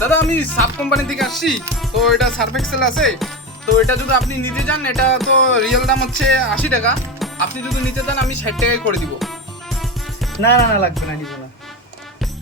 দাদা আমি sub company থেকে আসছি, তো এটা সার্ফ এক্সেল আছে, তো এটা যদি আপনি নিতে চান, এটা তো রিয়েল দাম হচ্ছে 80 টাকা, আপনি যদি নিতে চান আমি 60 টাকায় করে দিব। না না না লাগবে না, নিব না।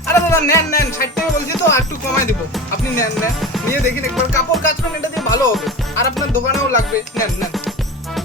আরে দাদা নেন নেন, 60 টাকা বলছি তো একটু কমাই দিব, আপনি নেন নেন, নিয়ে দেখি একবার কাপড় কাজ করেন, এটা দিয়ে ভালো হবে আর আপনার দোকানেও লাগবে, নেন নেন।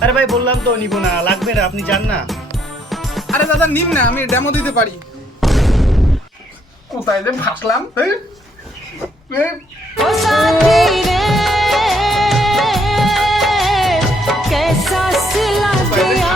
আরে ভাই বললাম তো নিব না, লাগবে না, আপনি যান না। আরে দাদা নিন না, আমি ডেমো দিতে পারি। কোথায় যে ভাসলাম। ओ साथी रे कैसा सिला दिया